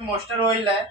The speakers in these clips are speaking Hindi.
मस्टर्ड ऑयल है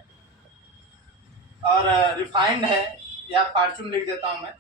और रिफाइंड है, या फॉर्चून लिख देता हूँ मैं।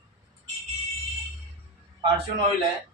फॉर्चून ऑयल है,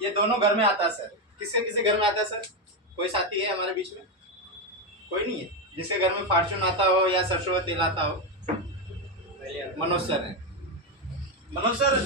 ये दोनों घर में आता है सर। किसके किसी घर में आता है सर? कोई साथी है हमारे बीच में? कोई नहीं है जिसके घर में फॉर्चून आता हो या सरसों का तेल आता हो? मनोज सर है। मनोज सर,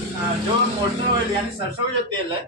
जो मस्टर्ड ऑयल यानी सरसों का जो तेल है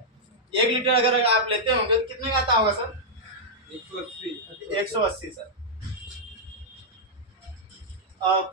1 लीटर अगर आप लेते होंगे तो कितने का आता होगा सर? 180 सर।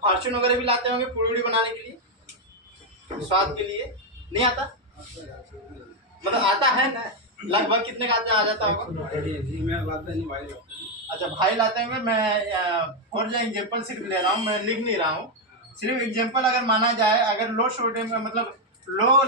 फॉर्चून वगैरह भी लाते होंगे पूड़ी बनाने के लिए, स्वाद के लिए? नहीं आता? मतलब आता है ना? लगभग कितने का आ जाता होगा? अच्छा, भाई लाते होंगे। मैं फॉर एग्जाम्पल सिर्फ ले रहा हूँ, मैं लिख नहीं रहा हूँ, सिर्फ एग्जाम्पल अगर माना जाए। अगर लो सोडियम में मतलब लो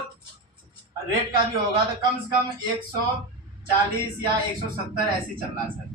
रेट का भी होगा तो कम से कम 140 या 170 ऐसी चल रहा है सर।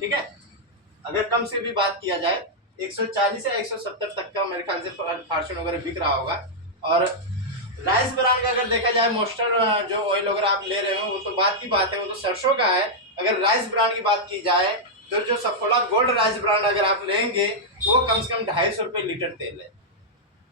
ठीक है, अगर कम से भी बात किया जाए 140 या 170 तक का मेरे ख्याल से फॉर्चून वगैरह बिक रहा होगा। और राइस ब्रांड का अगर देखा जाए, मस्टर्ड जो ऑयल वगैरह आप ले रहे हो वो तो बात की बात है, वो तो सरसों का है। अगर राइस ब्रांड की बात की जाए तो जो सफोला गोल्ड राइस ब्रांड अगर आप लेंगे वो कम से कम 250 रुपये लीटर तेल है।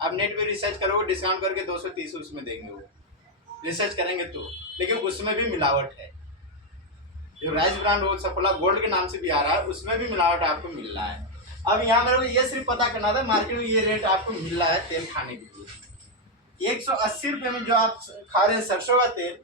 आप नेट पे रिसर्च करोगे, डिस्काउंट करके 230 उसमें देंगे, वो रिसर्च करेंगे तो। लेकिन उसमें भी मिलावट है। जो राइस ब्रांड वो सफोला गोल्ड के नाम से भी आ रहा है, उसमें भी मिलावट आपको मिल रहा है। अब यहाँ मेरे को ये सिर्फ पता करना था मार्केट में ये रेट आपको मिल रहा है तेल खाने के लिए 180 रुपये में जो आप खा रहे हैं सरसों का तेल।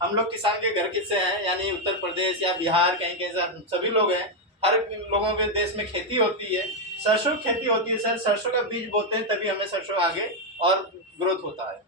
हम लोग किसान के घर के से हैं, यानी उत्तर प्रदेश या बिहार कहीं कहीं से सभी लोग हैं। हर लोगों के देश में खेती होती है, सरसों की खेती होती है सर। सरसों का बीज बोते हैं तभी हमें सरसों आगे और ग्रोथ होता है।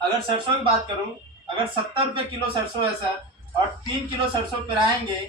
अगर सरसों की बात करूं, अगर 70 रुपये किलो सरसों है सर और 3 किलो सरसों पिराएंगे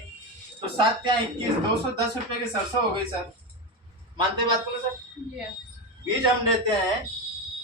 तो 7 या 21 210 रुपये की सरसों हो गई सर। मानते बात को सर? बीज हम लेते हैं,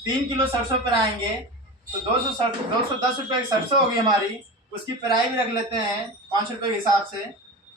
3 किलो सरसों पिराएंगे तो 210 रुपये की सरसों हो गई हमारी। उसकी पिराई भी रख लेते हैं 5 रुपये के हिसाब से,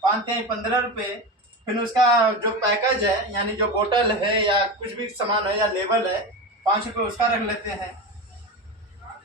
5 या 15 रुपये। फिर उसका जो पैकेज है यानी जो बोतल है या कुछ भी सामान है या लेबल है 5 रुपये उसका रख लेते हैं,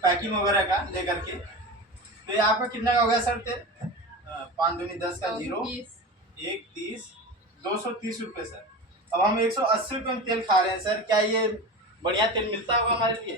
पैकिंग वगैरह का लेकर के। तो ये आपका कितना का हो गया सर तेल? 5 दूनी 10 का 0, 1 30, 230 रुपये सर। अब हम 180 रुपये में तेल खा रहे हैं सर, क्या ये बढ़िया तेल मिलता होगा हमारे लिए?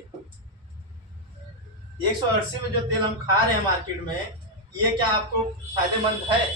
180 में जो तेल हम खा रहे हैं मार्केट में, ये क्या आपको फायदेमंद है?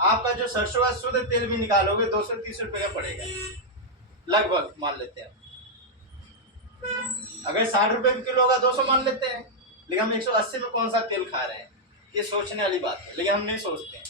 आपका जो सरसों का शुद्ध तेल भी निकालोगे 230 रुपये का पड़ेगा लगभग, मान लेते हैं। अगर 60 रुपये किलो होगा 200 मान लेते हैं, लेकिन हम 180 में कौन सा तेल खा रहे हैं? ये सोचने वाली बात है, लेकिन हम नहीं सोचते हैं।